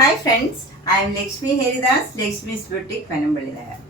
Hi friends, I M Lakshmi Haridas, Lakshmi's boutique Panampilly Nagar.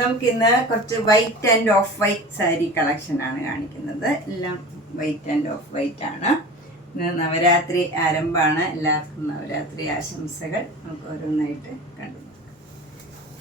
നമുക്കിന്ന് കുറച്ച് white and of white sari കളക്ഷനാണ് കാണിക്കുന്നത്. എല്ലാം വൈറ്റ് ആൻഡ് ഓഫ് വൈറ്റ് ആണ്. ഇന്ന് നവരാത്രി ആരംഭമാണ്. എല്ലാവർക്കും നവരാത്രി ആശംസകൾ. നമുക്ക് ഓരോന്നായിട്ട് കണ്ടു.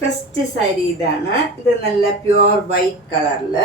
ഫസ്റ്റ് സാരി ഇതാണ്. ഇത് നല്ല പ്യുവർ വൈറ്റ് കളറിൽ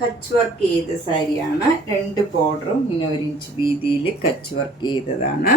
കച്ച് വർക്ക് ചെയ്ത സാരിയാണ്. 2 ബോർഡറും ഇങ്ങനെ 1 ഇഞ്ച് വീതിയിൽ കച്ച് വർക്ക് ചെയ്തതാണ്.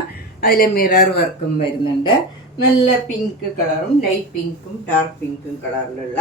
അതിൽ മിറർ വർക്കും വരുന്നുണ്ട്. നല്ല പിങ്ക് കളറും ലൈറ്റ് പിങ്കും ഡാർക്ക് പിങ്കും കളറിലുള്ള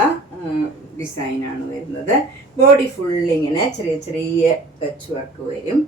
ഡിസൈനാണ് വരുന്നത്. ബോഡി ഫുള്ളിങ്ങനെ ചെറിയ ചെറിയ കച്ച് വർക്ക് വരും.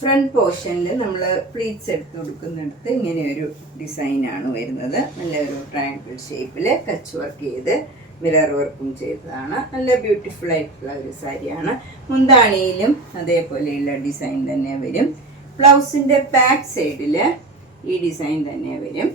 ഫ്രണ്ട് പോർഷനിൽ നമ്മൾ പ്ലീറ്റ്സ് എടുത്ത് കൊടുക്കുന്നിടത്ത് ഇങ്ങനെ ഒരു ഡിസൈനാണ് വരുന്നത്. നല്ലൊരു ട്രയാങ്കിൾ ഷേപ്പിൽ കച്ച് വർക്ക് ചെയ്ത് മിറർ വർക്കും ചെയ്തതാണ്. നല്ല ബ്യൂട്ടിഫുൾ ആയിട്ടുള്ള ഒരു സാരിയാണ്. മുന്താണിയിലും അതേപോലെയുള്ള ഡിസൈൻ തന്നെ വരും. ബ്ലൗസിൻ്റെ ബാക്ക് സൈഡിൽ ഈ ഡിസൈൻ തന്നെ വരും.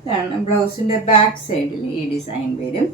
ഇതാണ് ബ്ലൗസിൻ്റെ ബാക്ക് സൈഡിൽ ഈ ഡിസൈൻ വരും.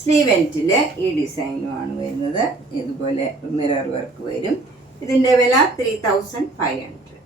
സ്ലീവ് എൻഡിൽ ഈ ഡിസൈനുമാണ് വരുന്നത്. ഇതുപോലെ മിറർ വർക്ക് വരും. ഇതിൻ്റെ വില 3500.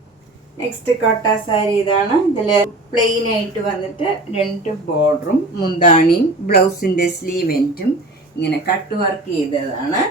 നെക്സ്റ്റ് കോട്ട സാരി ഇതാണ്. ഇതിൽ പ്ലെയിൻ ആയിട്ട് വന്നിട്ട് 2 ബോർഡറും മുന്താണിയും ബ്ലൗസിൻ്റെ സ്ലീവ് എൻഡും ഇങ്ങനെ കട്ട് വർക്ക് ചെയ്തതാണ്.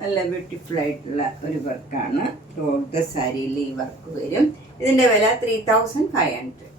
നല്ല ബ്യൂട്ടിഫുൾ ആയിട്ടുള്ള ഒരു വർക്കാണ്. ത്രോട്ട് സാരിയിൽ ഈ വർക്ക് വരും. ഇതിൻ്റെ വില 3500.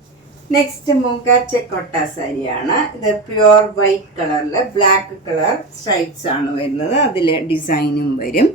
നെക്സ്റ്റ് മൂങ്കാച്ച കൊട്ട സാരിയാണ്. ഇത് പ്യുവർ വൈറ്റ് കളറിൽ ബ്ലാക്ക് കളർ സ്ട്രൈപ്സ് ആണ് വരുന്നത്. അതിൽ ഡിസൈനും വരും.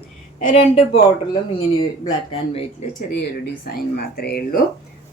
2 ബോർഡറിലും ഇങ്ങനെ ബ്ലാക്ക് ആൻഡ് വൈറ്റിൽ ചെറിയൊരു ഡിസൈൻ മാത്രമേ ഉള്ളൂ.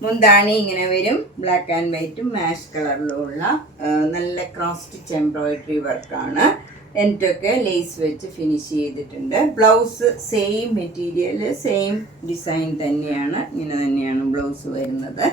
മുന്താണി ഇങ്ങനെ വരും. ബ്ലാക്ക് ആൻഡ് വൈറ്റും മാഷ് കളറിലുള്ള നല്ല ക്രോസ് സ്റ്റിച്ച് എംബ്രോയിഡറി വർക്കാണ്. എൻഡൊക്കെ ലേസ് വെച്ച് ഫിനിഷ് ചെയ്തിട്ടുണ്ട്. Blouse same material same design തന്നെയാണ്. ഇങ്ങനെ തന്നെയാണ് ബ്ലൗസ് വരുന്നത്.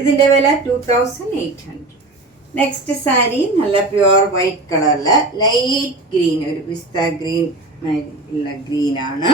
ഇതിൻ്റെ വില 2800. നെക്സ്റ്റ് സാരി നല്ല പ്യുവർ വൈറ്റ് കളറിൽ ലൈറ്റ് ഗ്രീൻ, ഒരു പിസ്ത ഗ്രീൻ ഉള്ള ഗ്രീനാണ്.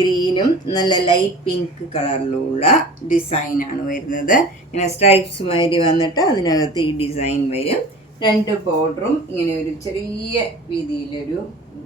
ഗ്രീനും നല്ല ലൈറ്റ് പിങ്ക് കളറിലുള്ള ഡിസൈനാണ് വരുന്നത്. ഇങ്ങനെ സ്ട്രൈപ്സ് മാതിരി വന്നിട്ട് അതിനകത്ത് ഈ ഡിസൈൻ വരും. 2 ബോർഡറും ഇങ്ങനെ ഒരു ചെറിയ വീതിയിലൊരു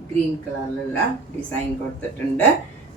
ഗ്രീൻ കളറിലുള്ള ഡിസൈൻ കൊടുത്തിട്ടുണ്ട്.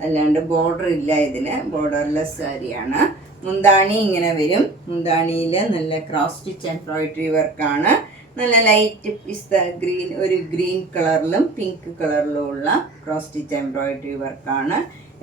അല്ലാണ്ട് ബോർഡർ ഇല്ല. ഇതിന് ബോർഡർലെസ് സാരിയാണ്. മുന്താണി ഇങ്ങനെ വരും. മുന്താണിയിൽ നല്ല ക്രോസ് സ്റ്റിച്ച് എംബ്രോയിഡറി വർക്കാണ്. നല്ല ലൈറ്റ് പിസ്ത ഗ്രീൻ, ഒരു ഗ്രീൻ കളറിലും പിങ്ക് കളിലും ഉള്ള ക്രോസ് സ്റ്റിച്ച് എംബ്രോയിഡറി വർക്കാണ്.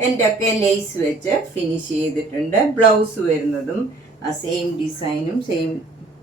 എൻ്റെയൊക്കെ ലേസ് വെച്ച് ഫിനിഷ് ചെയ്തിട്ടുണ്ട്. ബ്ലൗസ് വരുന്നതും ആ സെയിം ഡിസൈനും സെയിം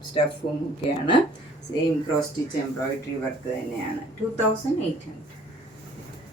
സ്റ്റഫും ഒക്കെയാണ്. Same cross stitch embroidery work തന്നെയാണ്. 2800.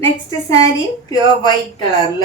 നെക്സ്റ്റ് സാരി പ്യുവർ വൈറ്റ് കളറിൽ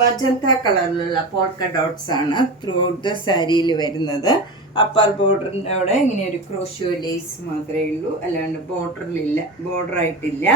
മജന്ത കളറിലുള്ള പോൾക്ക ഡോട്ട്സ് ആണ് ത്രൂ ഔട്ട് ദ സാരിയിൽ വരുന്നത്. അപ്പർ ബോർഡറിൻ്റെ അവിടെ ഇങ്ങനെ ഒരു ക്രോഷ്യോ ലേസ് മാത്രമേ ഉള്ളൂ. അല്ലാണ്ട് ബോർഡറായിട്ടില്ല.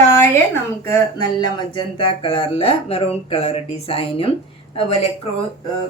താഴെ നമുക്ക് നല്ല മജന്ത കളറിൽ മെറൂൺ കളർ ഡിസൈനും അതുപോലെ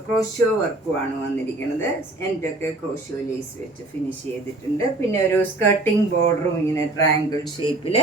ക്രോഷ്യോ വർക്കുമാണ് വന്നിരിക്കുന്നത്. എൻ്റെയൊക്കെ ക്രോഷ്യോ ലേസ് വെച്ച് ഫിനിഷ് ചെയ്തിട്ടുണ്ട്. പിന്നെ ഒരു സ്കർട്ടിങ് ബോർഡറും ഇങ്ങനെ ട്രയാങ്കിൾ ഷേപ്പിൽ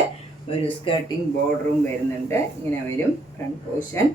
ഒരു സ്കർട്ടിങ് ബോർഡറും വരുന്നുണ്ട്. ഇങ്ങനെ വരും ഫ്രണ്ട് പോർഷൻ.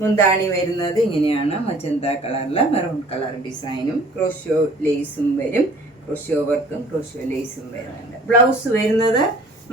മുന്താണി വരുന്നത് ഇങ്ങനെയാണ്. മജന്ത കളറിൽ മെറൂൺ കളർ ഡിസൈനും ക്രോഷ്യോ ലേസും വരും. ക്രോഷ്യോ വർക്കും ക്രോഷ്യോ ലേസും വരുന്നുണ്ട്. ബ്ലൗസ് വരുന്നത്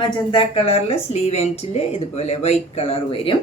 മജന്ത കളറിൽ സ്ലീവ് എൻഡിൽ ഇതുപോലെ വൈറ്റ് കളർ വരും.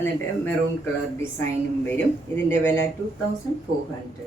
എന്നിട്ട് മെറൂൺ കളർ ഡിസൈനും വരും. ഇതിൻ്റെ വില 2400.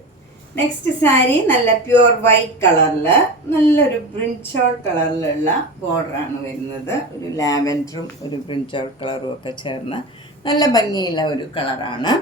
നെക്സ്റ്റ് സാരി നല്ല പ്യുവർ വൈറ്റ് കളറിൽ നല്ലൊരു ബ്രിഞ്ചോൾ കളറിലുള്ള ബോർഡറാണ് വരുന്നത്. ഒരു ലാവൻഡറും ഒരു ബ്രിഞ്ചോൾ കളറും ഒക്കെ ചേർന്ന് നല്ല ഭംഗിയുള്ള ഒരു കളറാണ്.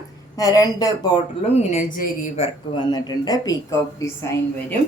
2 ബോർഡറിലും ഇങ്ങനെ ജെറി വർക്ക് വന്നിട്ടുണ്ട്. പീകോക്ക് ഡിസൈൻ വരും.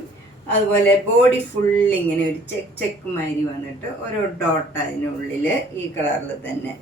അതുപോലെ ബോഡി ഫുൾ ഇങ്ങനെ ഒരു ചെക്ക് മാതിരി വന്നിട്ട് ഓരോ ഡോട്ട് അതിനുള്ളിൽ ഈ കളറിൽ തന്നെ,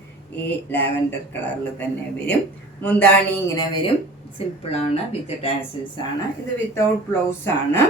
ഈ ലാവൻഡർ കളറിൽ തന്നെ വരും. മുന്താണി ഇങ്ങനെ വരും. സിമ്പിളാണ്, വിത്ത് ടാസിൽസ് ആണ്. ഇത് വിത്തൗട്ട് ബ്ലൗസ് ആണ്.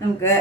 നമുക്ക്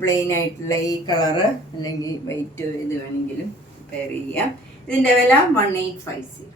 പ്ലെയിൻ ആയിട്ടുള്ള ഈ കളറ് അല്ലെങ്കിൽ വൈറ്റ് ഇത് വേണമെങ്കിലും പെയർ ചെയ്യാം. ഇതിൻ്റെ വില 1850.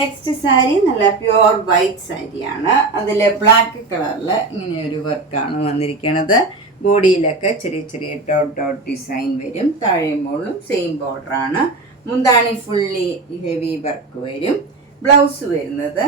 നെക്സ്റ്റ് സാരി നല്ല പ്യുവർ വൈറ്റ് സാരിയാണ്. അതിൽ ബ്ലാക്ക് കളറിൽ ഇങ്ങനെ ഒരു വർക്കാണ് വന്നിരിക്കുന്നത്. ബോഡിയിലൊക്കെ ചെറിയ ചെറിയ ഡോട്ട് ഡിസൈൻ വരും. താഴെ മുകളിലും സെയിം ബോർഡറാണ്. മുന്താണി ഫുള്ളി ഹെവി വർക്ക് വരും. ബ്ലൗസ് വരുന്നത്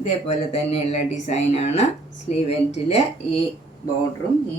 ഇതേപോലെ തന്നെയുള്ള ഡിസൈനാണ്. സ്ലീവ് എൻഡിൽ ഈ ബോർഡറും ഈ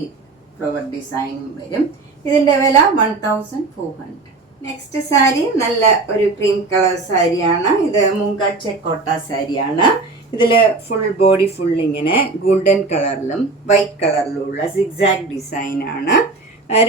ഫ്ലവർ ഡിസൈനും വരും. ഇതിൻ്റെ വില 1400. നെക്സ്റ്റ് സാരി നല്ല ഒരു ക്രീം കളർ സാരിയാണ്. ഇത് മൂങ്കാച്ച കോട്ട സാരിയാണ്. ഇതിൽ ഫുൾ ബോഡി ഫുൾ ഇങ്ങനെ ഗോൾഡൻ കളറിലും വൈറ്റ് കളറിലുമുള്ള സിഗ്സാഗ് ഡിസൈനാണ്.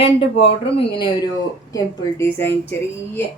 രണ്ട് ബോർഡറും ഇങ്ങനെ ഒരു ടെമ്പിൾ ഡിസൈൻ, ചെറിയ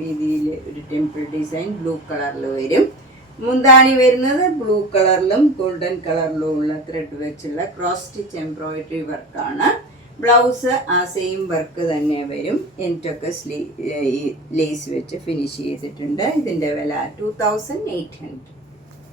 രീതിയിൽ ഒരു ടെമ്പിൾ ഡിസൈൻ ബ്ലൂ കളറിൽ വരും. മുന്താണി വരുന്നത് ബ്ലൂ കളറിലും ഗോൾഡൻ കളറിലും ഉള്ള ത്രെഡ് വെച്ചുള്ള ക്രോസ് സ്റ്റിച്ച് എംബ്രോയിഡറി വർക്കാണ്. ബ്ലൗസ് ആ സെയിം വർക്ക് തന്നെ വരും. എനിക്കൊക്കെ ഈ ലേസ് വെച്ച് ഫിനിഷ് ചെയ്തിട്ടുണ്ട്. ഇതിൻ്റെ വില 2800.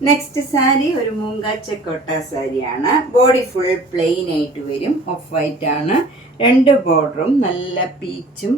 നെക്സ്റ്റ് സാരി ഒരു മൂങ്കാച്ചക്കൊട്ട സാരിയാണ്. ബോഡി ഫുൾ പ്ലെയിൻ ആയിട്ട് വരും. ഓഫ് വൈറ്റ് ആണ്. രണ്ട് ബോർഡറും നല്ല പീച്ചും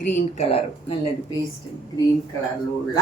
ഗ്രീൻ കളറും, നല്ലൊരു പേസ്റ്റ് ഗ്രീൻ കളറിലുള്ള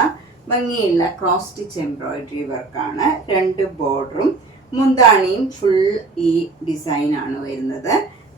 ഭംഗിയുള്ള ക്രോസ് സ്റ്റിച്ച് എംബ്രോയിഡറി വർക്കാണ്. രണ്ട് ബോർഡറും മുന്താണിയും ഫുൾ ഈ ഡിസൈനാണ് വരുന്നത്.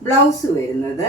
ബ്ലൗസ് വരുന്നത്,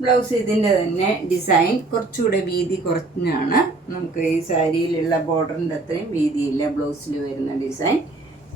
ബ്ലൗസ് ഇതിൻ്റെ തന്നെ ഡിസൈൻ കുറച്ചുകൂടെ വീതി കുറഞ്ഞാണ്. നമുക്ക് ഈ സാരിയിലുള്ള ബോർഡറിൻ്റെ അത്രയും വീതിയില്ല ബ്ലൗസിൽ വരുന്ന ഡിസൈൻ.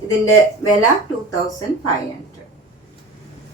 ഇതിൻ്റെ വില 2500.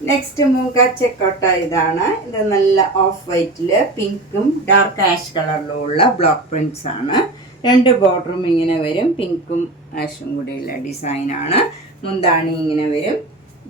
നെക്സ്റ്റ് മൂങ്കാച്ചക്കൊട്ട ഇതാണ്. ഇത് നല്ല ഓഫ് വൈറ്റിൽ പിങ്കും ഡാർക്ക് ആഷ് കളറിലുള്ള ബ്ലോക്ക് പ്രിൻറ്റ്സ് ആണ്. രണ്ട് ബോർഡറും ഇങ്ങനെ വരും. പിങ്കും ആഷും കൂടെയുള്ള ഡിസൈനാണ്. മുന്താണി ഇങ്ങനെ വരും.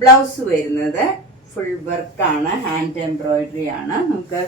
ബ്ലൗസ് വരുന്നത് ഫുൾ വർക്കാണ്, ഹാൻഡ് എംബ്രോയിഡറി ആണ്. നമുക്ക്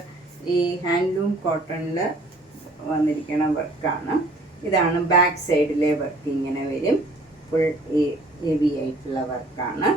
ഈ ഹാൻഡ്ലൂം കോട്ടണിൽ വന്നിരിക്കുന്ന വർക്കാണ്. ഇതാണ് ബാക്ക് സൈഡിലെ വർക്ക് ഇങ്ങനെ വരും. ഫുൾ ഈ ഹെവി ആയിട്ടുള്ള വർക്കാണ്.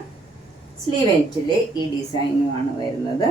സ്ലീവ് എൻഡിൽ ഈ ഡിസൈനുമാണ് വരുന്നത്.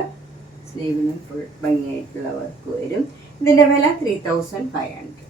സ്ലീവിനും ഫുൾ ഭംഗിയായിട്ടുള്ള വർക്ക് വരും. ഇതിൻ്റെ വില 3500.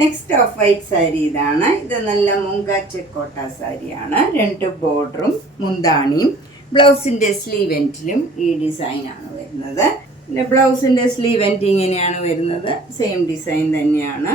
നെക്സ്റ്റ് ഓഫ് വൈറ്റ് സാരി ഇതാണ്. ഇത് നല്ല മൂങ്കാച്ചക്കോട്ട സാരിയാണ്. രണ്ട് ബോർഡറും മുന്താണിയും. ബ്ലൗസിൻ്റെ സ്ലീവ് എൻഡിലും ഈ ഡിസൈനാണ് വരുന്നത്. പിന്നെ ബ്ലൗസിൻ്റെ സ്ലീവ് എൻഡ് ഇങ്ങനെയാണ് വരുന്നത്. സെയിം ഡിസൈൻ തന്നെയാണ്.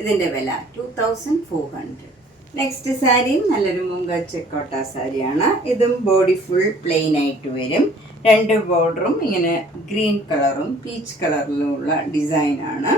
ഇതിൻ്റെ വില 2400. നെക്സ്റ്റ് സാരി നല്ലൊരു മൂങ്കാച്ചക്കോട്ട സാരിയാണ്. ഇതും ബോഡി ഫുൾ പ്ലെയിൻ ആയിട്ട് വരും. രണ്ട് ബോർഡറും ഇങ്ങനെ ഗ്രീൻ കളറും പീച്ച് കളറിലുമുള്ള ഡിസൈനാണ്.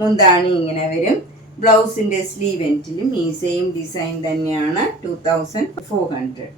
മുന്താണി ഇങ്ങനെ വരും. ബ്ലൗസിൻ്റെ സ്ലീവ് എൻഡിലും ഈ സെയിം ഡിസൈൻ തന്നെയാണ്. 2400.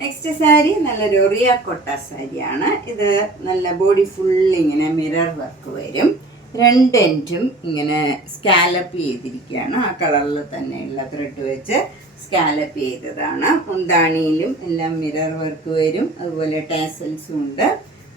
നെക്സ്റ്റ് സാരി നല്ലൊരു റിയാക്കോട്ട സാരിയാണ്. ഇത് നല്ല ബോഡി ഫുൾ ഇങ്ങനെ മിറർ വർക്ക് വരും. രണ്ട് എൻഡും ഇങ്ങനെ സ്കാലപ്പ് ചെയ്തിരിക്കുകയാണ്. ആ കളറിൽ തന്നെയുള്ള ത്രെഡ് വെച്ച് സ്കാലപ്പ് ചെയ്തതാണ്. മുന്താണിയിലും എല്ലാം മിറർ വർക്ക് വരും. അതുപോലെ ടാസൽസും ഉണ്ട്.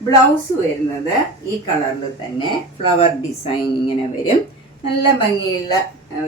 ബ്ലൗസ് വരുന്നത് ഈ കളറിൽ തന്നെ ഫ്ലവർ ഡിസൈൻ ഇങ്ങനെ വരും. നല്ല ഭംഗിയുള്ള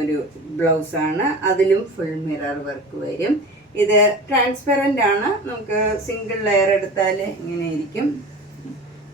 ഒരു ബ്ലൗസാണ്. അതിലും ഫുൾ മിറർ വർക്ക് വരും. ഇത് ട്രാൻസ്പെറൻ്റ് ആണ്. നമുക്ക് സിംഗിൾ ലെയർ എടുത്താൽ ഇങ്ങനെ ഇരിക്കും,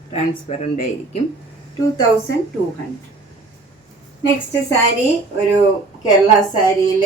ട്രാൻസ്പെറൻ്റ് ആയിരിക്കും. 2200. നെക്സ്റ്റ് സാരി ഒരു കേരള സാരിയിൽ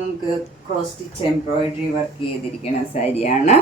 നമുക്ക് ക്രോസ് സ്റ്റിച്ച് എംബ്രോയിഡറി വർക്ക് ചെയ്തിരിക്കുന്ന സാരിയാണ്.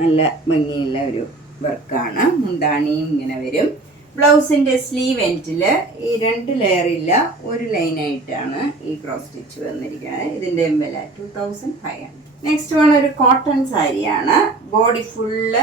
നല്ല ഭംഗിയുള്ള ഒരു വർക്കാണ്. മുന്താണിയും ഇങ്ങനെ വരും. ബ്ലൗസിൻ്റെ സ്ലീവ് എൻഡിൽ ഈ രണ്ട് ലെയർ ഇല്ല, ഒരു ലൈനായിട്ടാണ് ഈ ക്രോസ് സ്റ്റിച്ച് വന്നിരിക്കുന്നത്. ഇതിൻ്റെ വില 2500. നെക്സ്റ്റ് വൺ ഒരു കോട്ടൺ സാരിയാണ്. ബോഡി ഫുള്ള്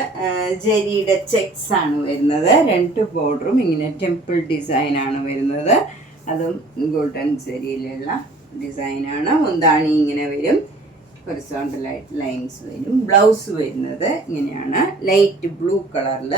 ജരിയുടെ ചെക്സ് ആണ് വരുന്നത്. രണ്ട് ബോർഡറും ഇങ്ങനെ ടെമ്പിൾ ഡിസൈനാണ് വരുന്നത്. അതും ഗോൾഡൻ ജരിയിലുള്ള ഡിസൈനാണ്. മുന്താണി ഇങ്ങനെ വരും. ഹൊറിസോണ്ടലായിട്ട് ലൈൻസ് വരും. ബ്ലൗസ് വരുന്നത് ഇങ്ങനെയാണ്. ലൈറ്റ് ബ്ലൂ കളറിൽ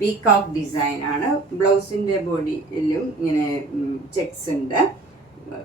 പീകോക്ക് ഡിസൈനാണ്. ബ്ലൗസിൻ്റെ ബോഡിയിലും ഇങ്ങനെ ചെക്സ് ഉണ്ട്.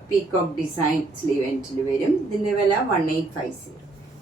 പീകോക്ക് ഡിസൈൻ സ്ലീവ് എൻഡിൽ വരും. ഇതിൻ്റെ വില 1850.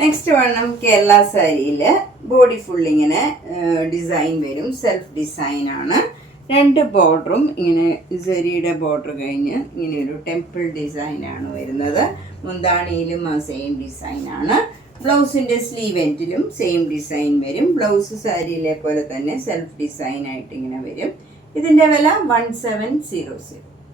നെക്സ്റ്റ് വേണം കേരള സാരിയിൽ ബോഡി ഫുൾ ഇങ്ങനെ ഡിസൈൻ വരും. സെൽഫ് ഡിസൈനാണ്. രണ്ട് ബോർഡറും ഇങ്ങനെ ജരിയുടെ ബോർഡർ കഴിഞ്ഞ് ഇങ്ങനെ ഒരു ടെമ്പിൾ ഡിസൈനാണ് വരുന്നത്. മുന്താണിയിലും ആ സെയിം ഡിസൈനാണ്. ബ്ലൗസിൻ്റെ സ്ലീവ് എൻഡിലും സെയിം ഡിസൈൻ വരും. ബ്ലൗസ് സാരിയിലെ പോലെ തന്നെ സെൽഫ് ഡിസൈനായിട്ട് ഇങ്ങനെ വരും. ഇതിൻ്റെ വില 1700.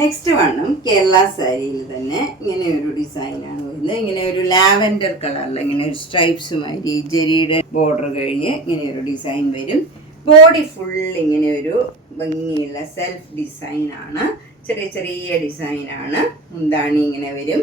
നെക്സ്റ്റ് വണ്ണും കേരള സാരിയിൽ തന്നെ ഇങ്ങനെ ഒരു ഡിസൈനാണ് വരുന്നത്. ഇങ്ങനെ ഒരു ലാവൻഡർ കളറിൽ ഇങ്ങനെ ഒരു സ്ട്രൈപ്സ് മാതിരി ജരിയുടെ ബോർഡർ കഴിഞ്ഞ് ഇങ്ങനെ ഒരു ഡിസൈൻ വരും. ബോഡി ഫുൾ ഇങ്ങനെ ഒരു ഭംഗിയുള്ള സെൽഫ് ഡിസൈനാണ്. ചെറിയ ചെറിയ ഡിസൈനാണ്. മുന്താണി ഇങ്ങനെ വരും.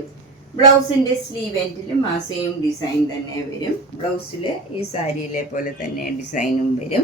ബ്ലൗസിൻ്റെ സ്ലീവ് എൻഡിലും ആ സെയിം ഡിസൈൻ തന്നെ വരും. ബ്ലൗസിൽ ഈ സാരിയിലെ പോലെ തന്നെ ഡിസൈനും വരും.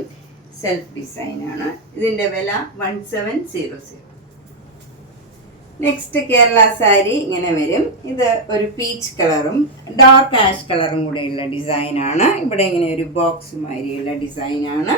സെൽഫ് ഡിസൈനാണ്. ഇതിൻ്റെ വില 1700. നെക്സ്റ്റ് കേരള സാരി ഇങ്ങനെ വരും. ഇത് ഒരു പീച്ച് കളറും ഡാർക്ക് ആഷ് കളറും കൂടെയുള്ള ഡിസൈനാണ്. ഇവിടെ ഇങ്ങനെ ഒരു ബോക്സ് മാതിരിയുള്ള ഡിസൈനാണ്.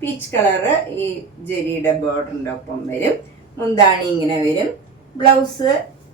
പീച്ച് കളറ് ഈ ജരിയുടെ ബോർഡറിൻ്റെ ഒപ്പം വരും. മുന്താണി ഇങ്ങനെ വരും. ബ്ലൗസ്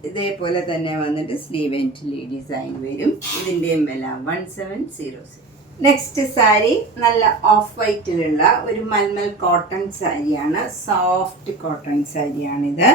ഇതേപോലെ തന്നെ വന്നിട്ട് സ്ലീവ് എൻഡിൽ ഈ ഡിസൈൻ വരും. ഇതിൻ്റെയും വില 1700. നെക്സ്റ്റ് സാരി നല്ല ഓഫ് വൈറ്റിലുള്ള ഒരു മൽമൽ കോട്ടൺ സാരിയാണ്. സോഫ്റ്റ് കോട്ടൺ സാരിയാണിത്.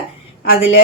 അതിൽ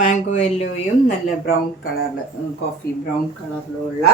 മാംഗോ യെല്ലോയും നല്ല ബ്രൗൺ കളറിൽ, കോഫി ബ്രൗൺ കളറിലുള്ള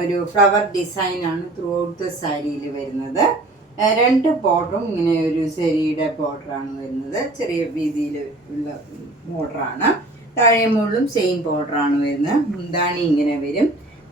ഒരു ഫ്ലവർ ഡിസൈനാണ് ത്രൂ ഔട്ട് ദ സാരിയിൽ വരുന്നത്. രണ്ട് ബോർഡറും ഇങ്ങനെ ഒരു സെരിയുടെ ബോർഡറാണ് വരുന്നത്. ചെറിയ വീതിയിൽ ഉള്ള ബോർഡറാണ്. താഴെ മുകളിലും സെയിം ബോർഡറാണ് വരുന്നത്. മുന്താണി ഇങ്ങനെ വരും.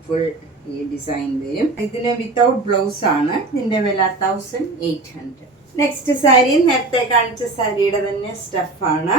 ഫുൾ ഈ ഡിസൈൻ വരും. ഇതിന് വിത്തൗട്ട് ബ്ലൗസ് ആണ്. ഇതിൻ്റെ വില 1800. നെക്സ്റ്റ് സാരി നേരത്തെ കാണിച്ച സാരിയുടെ തന്നെ സ്റ്റഫാണ്.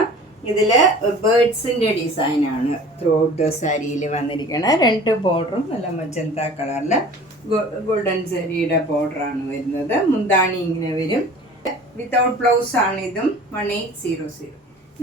ഇതിൽ ബേർഡ്സിൻ്റെ ഡിസൈനാണ് ത്രൂ ഔട്ട് ദ സാരിയിൽ വന്നിരിക്കുന്നത്. രണ്ട് ബോർഡറും നല്ല മജന്ത കളറിൽ ഗോൾഡൻ സാരിയുടെ ബോർഡറാണ് വരുന്നത്. മുന്താണി ഇങ്ങനെ വരും. വിത്തൗട്ട് ബ്ലൗസ് ആണ് ഇതും. 1800.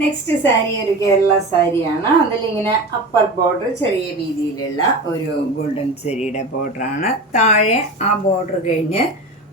നെക്സ്റ്റ് സാരി ഒരു കേരള സാരിയാണ്. അതിലിങ്ങനെ അപ്പർ ബോർഡർ ചെറിയ രീതിയിലുള്ള ഒരു ഗോൾഡൻ സാരിയുടെ ബോർഡറാണ്. താഴെ ആ ബോർഡർ കഴിഞ്ഞ്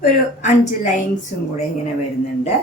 ഒരു 5 ലൈൻസും കൂടെ ഇങ്ങനെ വരുന്നുണ്ട്.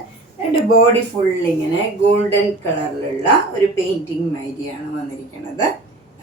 എൻ്റെ ബോഡി ഫുള്ളിങ്ങനെ ഗോൾഡൻ കളറിലുള്ള ഒരു പെയിൻറ്റിങ് മാതിരിയാണ് വന്നിരിക്കുന്നത്.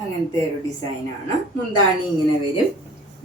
അങ്ങനത്തെ ഒരു ഡിസൈനാണ്. മുന്താണി ഇങ്ങനെ വരും.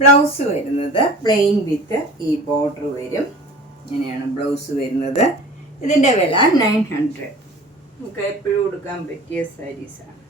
ബ്ലൗസ് വരുന്നത് പ്ലെയിൻ വിത്ത് ഈ ബോർഡർ വരും. ഇങ്ങനെയാണ് ബ്ലൗസ് വരുന്നത്. ഇതിൻ്റെ വില 900. നമുക്ക് എപ്പോഴും കൊടുക്കാൻ പറ്റിയ സാരീസാണ്.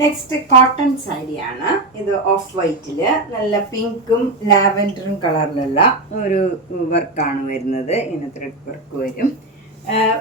നെക്സ്റ്റ് കോട്ടൺ സാരിയാണ്. ഇത് ഓഫ് വൈറ്റിൽ നല്ല പിങ്കും ലാവൻഡറും കളറിലുള്ള ഒരു വർക്കാണ് വരുന്നത്. ഇങ്ങനെ ത്രെഡ് വർക്ക് വരും.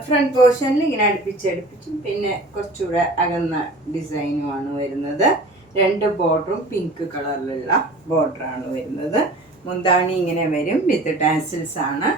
ഫ്രണ്ട് പോർഷനിൽ ഇങ്ങനെ അടുപ്പിച്ചും പിന്നെ കുറച്ചുകൂടെ അകന്ന ഡിസൈനുമാണ് വരുന്നത്. രണ്ട് ബോർഡറും പിങ്ക് കളറിലുള്ള ബോർഡറാണ് വരുന്നത്. മുന്താണി ഇങ്ങനെ വരും. വിത്ത് ടാസിൽസ് ആണ്.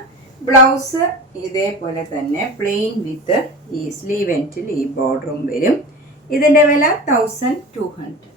ബ്ലൗസ് ഇതേപോലെ തന്നെ പ്ലെയിൻ വിത്ത് ഈ സ്ലീവ് എൻഡിൽ ഈ ബോർഡറും വരും. ഇതിൻ്റെ വില 1200.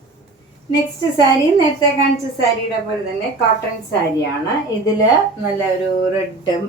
നെക്സ്റ്റ് സാരി നേരത്തെ കാണിച്ച സാരിയുടെ പോലെ തന്നെ കോട്ടൺ സാരിയാണ്. ഇതിൽ നല്ല ഒരു റെഡും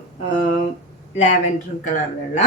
ലാവൻഡറും കളറിലുള്ള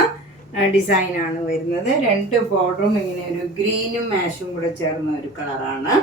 ഡിസൈനാണ് വരുന്നത്. രണ്ട് ബോർഡറും ഇങ്ങനെ ഒരു ഗ്രീനും ആഷും കൂടെ ചേർന്ന ഒരു കളറാണ്.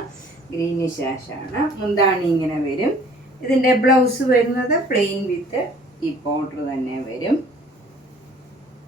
ഗ്രീനിഷ് ആഷാണ്. മുന്താണി ഇങ്ങനെ വരും. ഇതിൻ്റെ ബ്ലൗസ് വരുന്നത് പ്ലെയിൻ വിത്ത് ഈ ബോർഡർ തന്നെ വരും.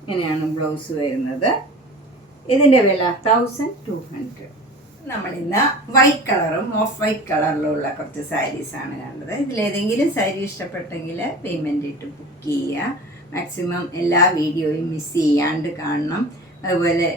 ഇങ്ങനെയാണ് ബ്ലൗസ് വരുന്നത്. ഇതിൻ്റെ വില 1200. നമ്മളിന്ന് വൈറ്റ് കളറും ഓഫ് വൈറ്റ് കളറിലുള്ള കുറച്ച് സാരീസാണ് കണ്ടത്. ഇതിലേതെങ്കിലും സാരി ഇഷ്ടപ്പെട്ടെങ്കിൽ പേയ്മെൻറ്റ് ഇട്ട് ബുക്ക് ചെയ്യുക. മാക്സിമം എല്ലാ വീഡിയോയും മിസ് ചെയ്യാണ്ട് കാണണം. അതുപോലെ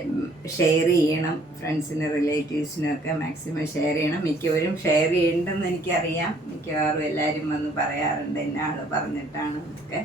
ഷെയർ ചെയ്യണം. ഫ്രണ്ട്സിനും റിലേറ്റീവ്സിനും ഒക്കെ മാക്സിമം ഷെയർ ചെയ്യണം. മിക്കവരും ഷെയർ ചെയ്യണ്ടെന്ന് എനിക്കറിയാം. മിക്കവാറും എല്ലാവരും വന്ന് പറയാറുണ്ട് എന്നെ ആൾ പറഞ്ഞിട്ടാണ് ഒക്കെ.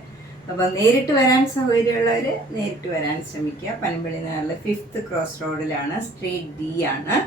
അപ്പോൾ നേരിട്ട് വരാൻ സൗകര്യമുള്ളവർ നേരിട്ട് വരാൻ ശ്രമിക്കുക. പനമ്പള്ളി നഗറിലെ 5th ക്രോസ് റോഡിലാണ്. സ്ട്രീറ്റ് D ആണ്.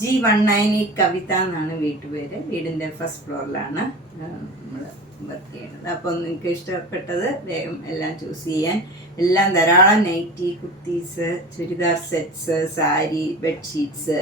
G198 കവിത എന്നാണ് വീട്ടുപേര്. വീടിൻ്റെ ഫസ്റ്റ് ഫ്ലോറിലാണ് നമ്മൾ വർക്ക് ചെയ്യണത്. അപ്പോൾ നിങ്ങൾക്ക് ഇഷ്ടപ്പെട്ടത് വേഗം എല്ലാം ചൂസ് ചെയ്യാൻ. എല്ലാം ധാരാളം nighty, kurtis, churidar sets, sari, bedsheets,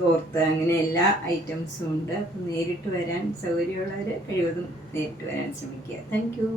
തോർത്ത്, അങ്ങനെ എല്ലാ ഐറ്റംസും ഉണ്ട്. അപ്പോൾ നേരിട്ട് വരാൻ സൗകര്യമുള്ളവർ കഴിവതും നേരിട്ട് വരാൻ ശ്രമിക്കുക. Thank you.